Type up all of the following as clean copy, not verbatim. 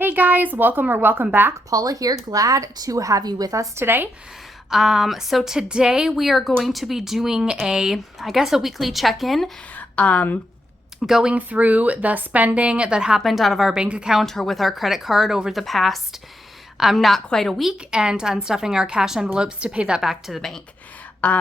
Hey guys, welcome back. Paula here. Glad to have you with us today. So today we are going to be doing a weekly check-in, going through the spending that happened out of our bank account or with our credit card over the past not quite a week, and unstuffing our cash envelopes to pay that back to the bank.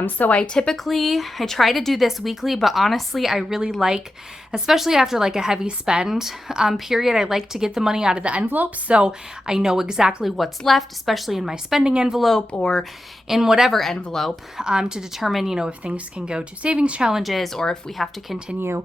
So I try to do this weekly, but honestly, I really like, especially after like a heavy spend period, I like to get the money out of the envelope so I know exactly what's left, especially in my spending envelope or in whatever envelope, to determine, if things can go to savings challenges or if we have to continue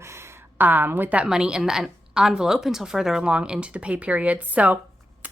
with that money in the envelope until further along into the pay period. So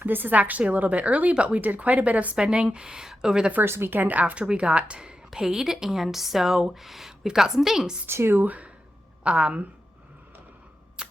this is actually a little bit early, but we did quite a bit of spending over the first weekend after we got paid, and so we've got some things to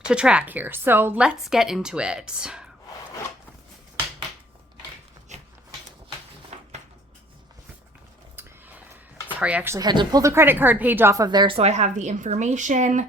track here. So let's get into it. Sorry, I actually had to pull the credit card page off of there so I have the information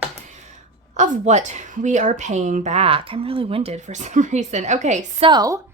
of what we are paying back. I'm really winded for some reason. Okay, so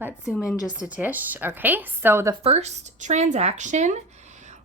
let's zoom in just a tish. Okay, so the first transaction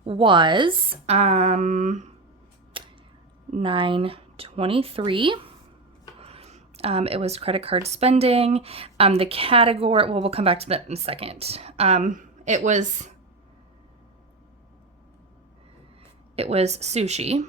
was $9.23. It was credit card spending. The category, well, we'll come back to that in a second. It was sushi.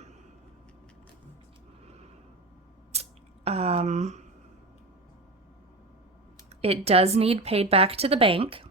It does need paid back to the bank.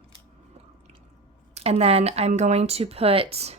And then I'm going to put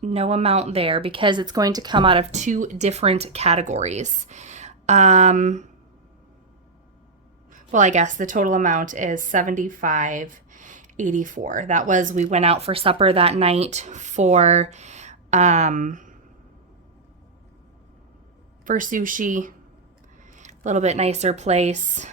no amount there because it's going to come out of two different categories. Well, I guess the total amount is $75.84. That was, we went out for supper that night for sushi, a little bit nicer place,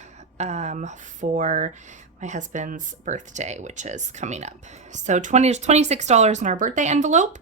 for my husband's birthday, which is coming up. So $26 in our birthday envelope.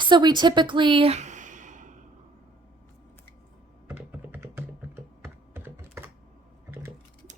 So we typically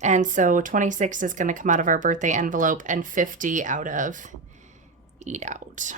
and so 26 is going to come out of our birthday envelope and 50 out of eat out.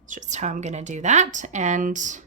That's just how I'm going to do that. And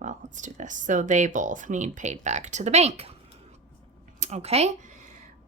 well, let's do this. So they both need paid back to the bank. Okay.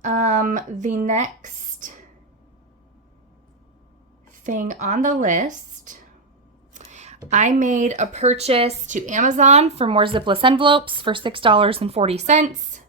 The next thing on the list, I made a purchase to Amazon for more zipless envelopes for $6.40.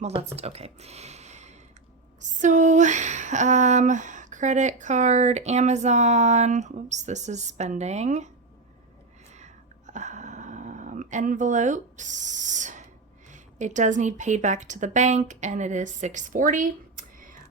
Well, that's okay. So, credit card, Amazon, oops, this is spending. Envelopes. It does need paid back to the bank, and it is $6.40.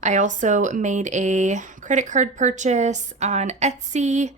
I also made a credit card purchase on Etsy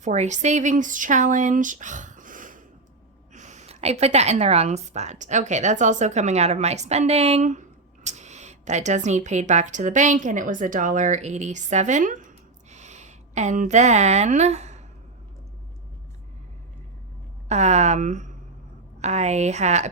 for a savings challenge. I put that in the wrong spot. Okay, that's also coming out of my spending. That does need paid back to the bank, and it was $1.87. And then I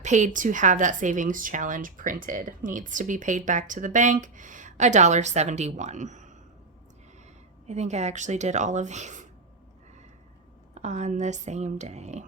paid to have that savings challenge printed. Needs to be paid back to the bank, $1.71. I think I actually did all of these on the same day.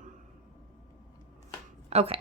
Okay.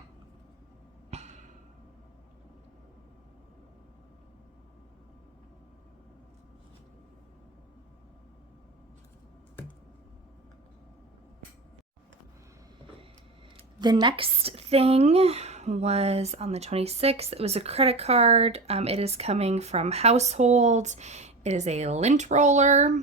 The next thing was on the 26th. It was a credit card. It is coming from Household. It is a lint roller.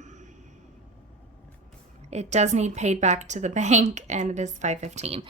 It does need paid back to the bank, and it is $5.15.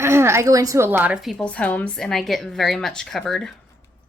I go into a lot of people's homes, and I get very much covered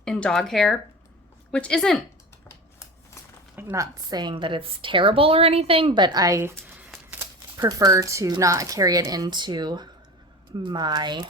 in dog hair, which isn't, I'm not saying that it's terrible or anything, but I prefer to not carry it into my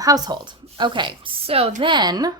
household. Okay, so then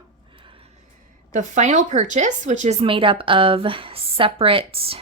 the final purchase, which is made up of separate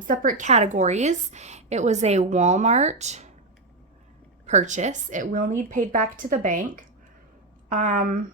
separate categories. It was a Walmart purchase. It will need paid back to the bank. The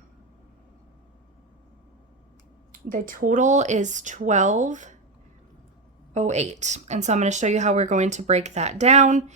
total is $12.08. And so I'm going to show you how we're going to break that down.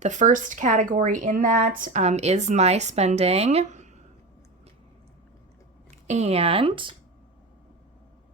The first category in that is my spending. And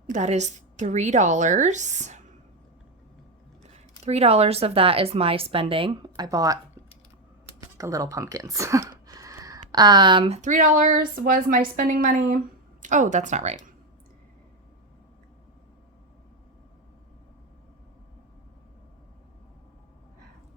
that is $3. $3 of that is my spending. I bought the little pumpkins. $3 was my spending money. Oh, that's not right.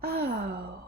Oh,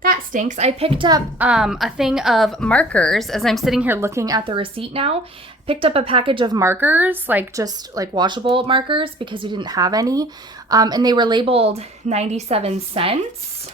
that stinks. I picked up a thing of markers as I'm sitting here looking at the receipt now. Picked up a package of markers, like just like washable markers, because we didn't have any. And they were labeled 97 cents.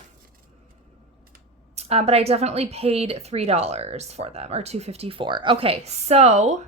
But I definitely paid $3 for them, or $2.54. Okay, so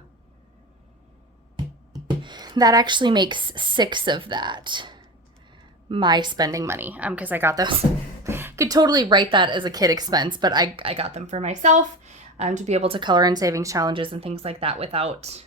that actually makes 6 of that my spending money, because I got those. Could totally write that as a kid expense, but I got them for myself to be able to color in savings challenges and things like that without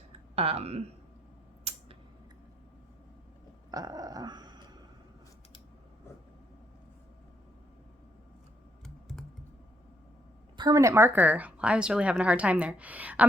permanent marker. Well, I was really having a hard time there.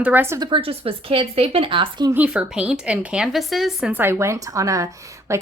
The rest of the purchase was kids. They've been asking me for paint and canvases since I went on a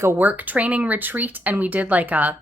work training retreat, and we did like a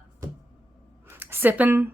sip and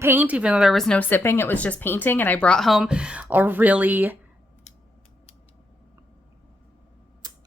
paint, even though there was no sipping, it was just painting. And I brought home a really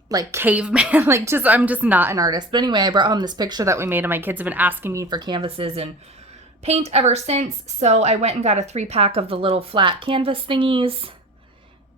like caveman, I'm just not an artist. But anyway, I brought home this picture that we made, and my kids have been asking me for canvases and paint ever since. So I went and got a 3-pack of the little flat canvas thingies,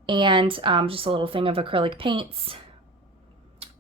and just a little thing of acrylic paints.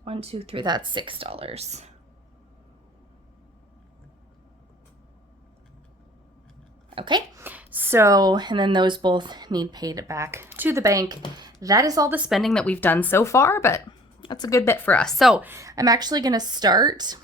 1, 2, 3, that's $6. Okay, so, and then those both need paid back to the bank. That is all the spending that we've done so far, but that's a good bit for us. So I'm actually going to start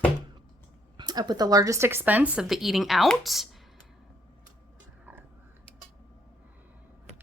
up with the largest expense of the eating out.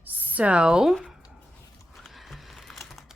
So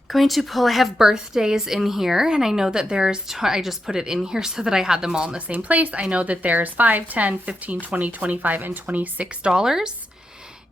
going to pull, I have birthdays in here, and I know that there's, I just put it in here so that I had them all in the same place. I know that there's $5, $10, $15, $20, $25, and $26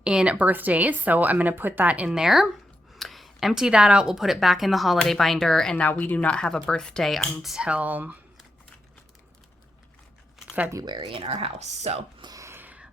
in birthdays. So I'm going to put that in there. Empty that out. We'll put it back in the holiday binder. And now we do not have a birthday until February in our house. So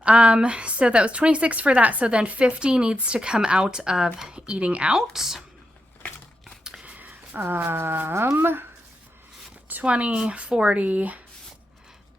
that was 26 for that. So then 50 needs to come out of eating out. 20, 40,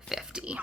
50.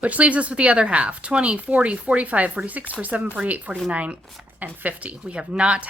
Which leaves us with the other half. 20, 40, 45, 46, 47, 48, 49, and 50. We have not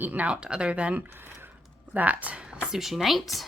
eaten out other than that sushi night.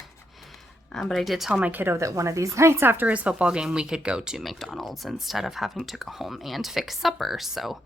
But I did tell my kiddo that one of these nights after his football game, we could go to McDonald's instead of having to go home and fix supper. So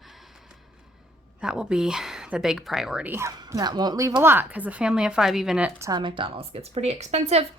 that will be the big priority. That won't leave a lot, because a family of 5, even at McDonald's, gets pretty expensive.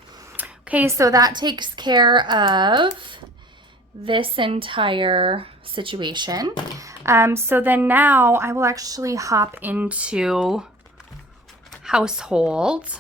Okay, so that takes care of this entire situation. So then now I will actually hop into household,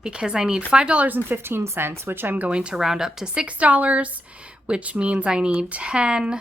because I need $5.15, which I'm going to round up to $6, which means I need 10.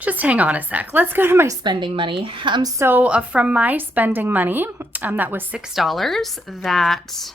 Just hang on a sec. Let's go to my spending money. So from my spending money, that was $6. That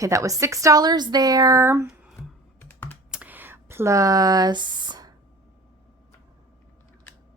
that was $6 there. Plus,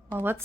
well,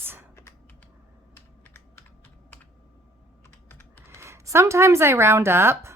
sometimes I round up.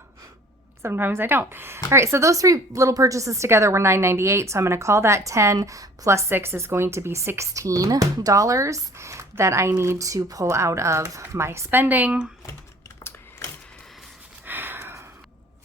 Sometimes I don't. All right, so those three little purchases together were $9.98. So I'm going to call that 10 plus 6 is going to be $16 that I need to pull out of my spending.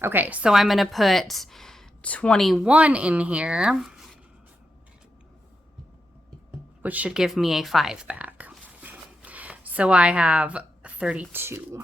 Okay, so I'm going to put 21 in here, which should give me a 5 back. So I have 32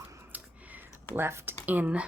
left in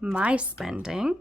my spending.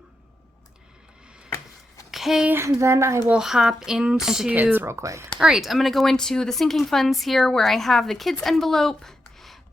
Okay, then I will hop into kids real quick. All right, I'm gonna go into the sinking funds here where I have the kids envelope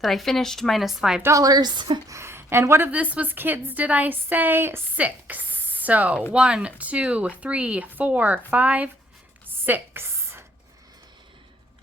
that I finished minus $5. And what of this was kids, did I say? 6. So 1, 2, 3, 4, 5, 6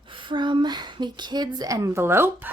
from the kids envelope.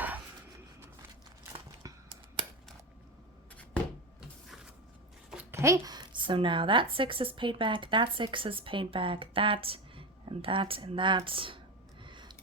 Okay, so now that 6 is paid back, that 6 is paid back, that, and that, and that.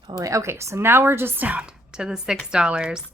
Oh, wait. Okay, so now we're just down to the $6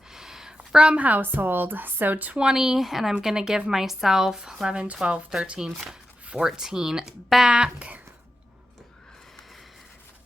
from household. So 20, and I'm gonna give myself 11, 12, 13, 14 back.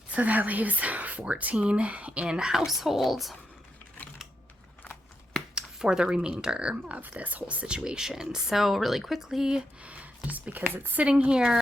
So that leaves 14 in household for the remainder of this whole situation. So really quickly, just because it's sitting here.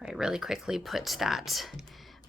All right, really quickly put that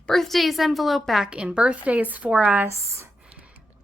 birthdays envelope back in birthdays for us.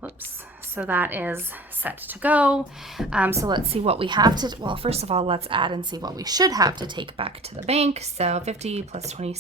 Whoops. So that is set to go. So let's see what we have to, well, first of all, let's add and see what we should have to take back to the bank. So 50 plus 20,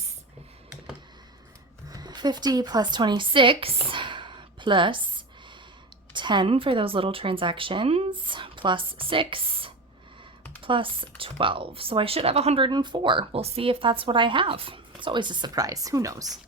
50 plus 26 plus 10 for those little transactions plus 6 plus 12. So I should have 104. We'll see if that's what I have. It's always a surprise. Who knows?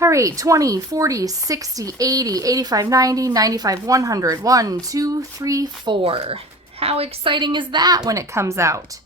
All right, 20, 40, 60, 80, 85, 90, 95, 100. 1, 2, 3, 4. How exciting is that when it comes out?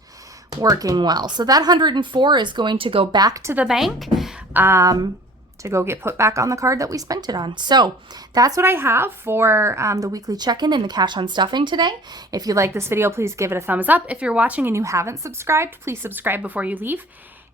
Working well. So that 104 is going to go back to the bank to go get put back on the card that we spent it on. So that's what I have for the weekly check-in and the cash on stuffing today. If you like this video, please give it a thumbs up. If you're watching and you haven't subscribed, please subscribe before you leave.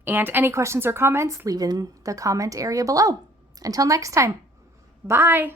And any questions or comments, leave in the comment area below. Until next time, bye.